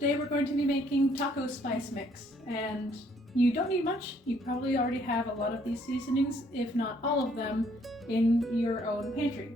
today we're going to be making taco spice mix, and you don't need much. You probably already have a lot of these seasonings, if not all of them, in your own pantry.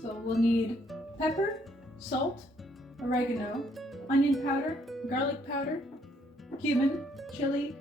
So we'll need pepper, salt, oregano, onion powder, garlic powder, cumin, chili,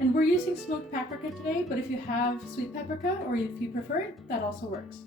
and we're using smoked paprika today, but if you have sweet paprika or if you prefer it, that also works.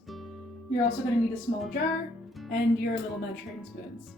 You're also going to need a small jar and your little measuring spoons.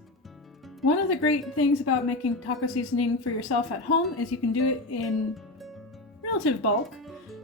One of the great things about making taco seasoning for yourself at home is you can do it in relative bulk,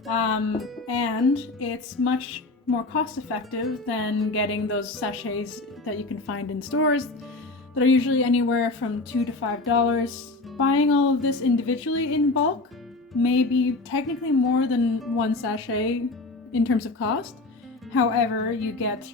and it's much more cost effective than getting those sachets that you can find in stores that are usually anywhere from $2 to $5. Buying all of this individually in bulk may be technically more than one sachet in terms of cost. However, you get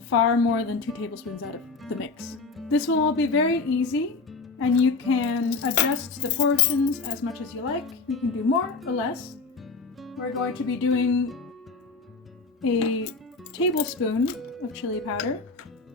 far more than 2 tablespoons out of the mix. This will all be very easy, and you can adjust the portions as much as you like. You can do more or less. We're going to be doing a tablespoon of chili powder.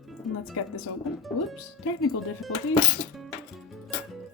And let's get this open. Whoops, technical difficulties.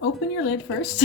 Open your lid first.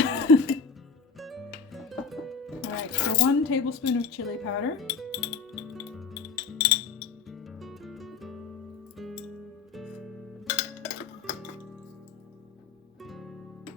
Alright, so 1 tablespoon of chili powder.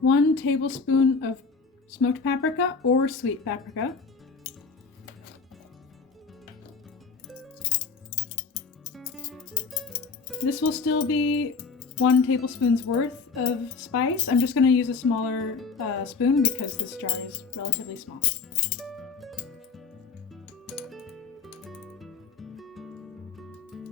One tablespoon of smoked paprika or sweet paprika. This will still be 1 tablespoon's worth of spice. I'm just going to use a smaller spoon because this jar is relatively small.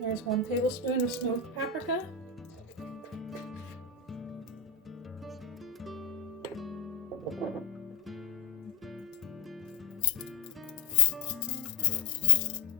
There's 1 tablespoon of smoked paprika.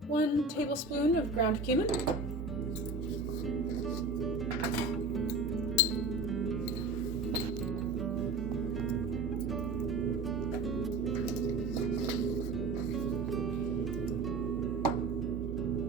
One tablespoon of ground cumin.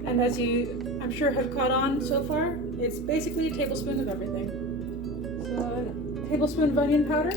And as you, I'm sure, have caught on so far, it's basically a tablespoon of everything. So a tablespoon of onion powder.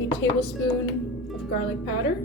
A tablespoon of garlic powder.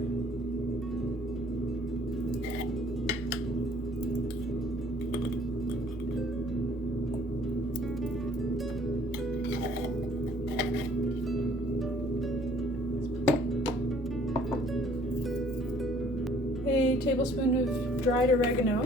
A tablespoon of dried oregano.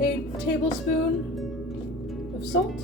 A tablespoon of salt.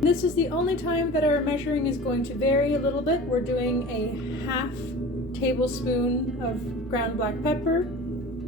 This is the only time that our measuring is going to vary a little bit. We're doing a ½ tablespoon of ground black pepper,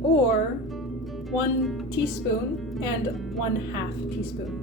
or 1 teaspoon and 1/2 teaspoon.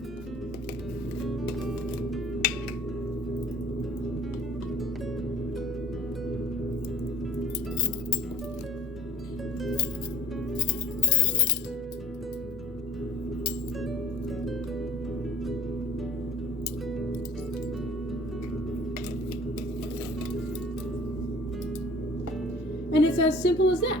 And it's as simple as that.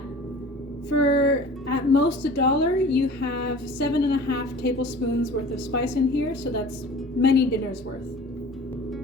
For at most $1, you have 7½ tablespoons worth of spice in here, so that's many dinners worth.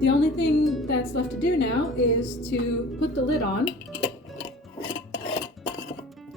The only thing that's left to do now is to put the lid on.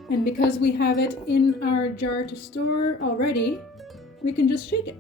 And because we have it in our jar to store already, we can just shake it.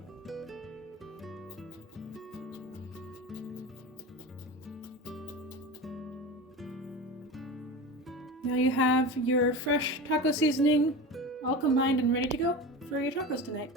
Now you have your fresh taco seasoning all combined and ready to go for your tacos tonight.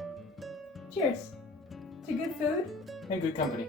Cheers to good food And good company.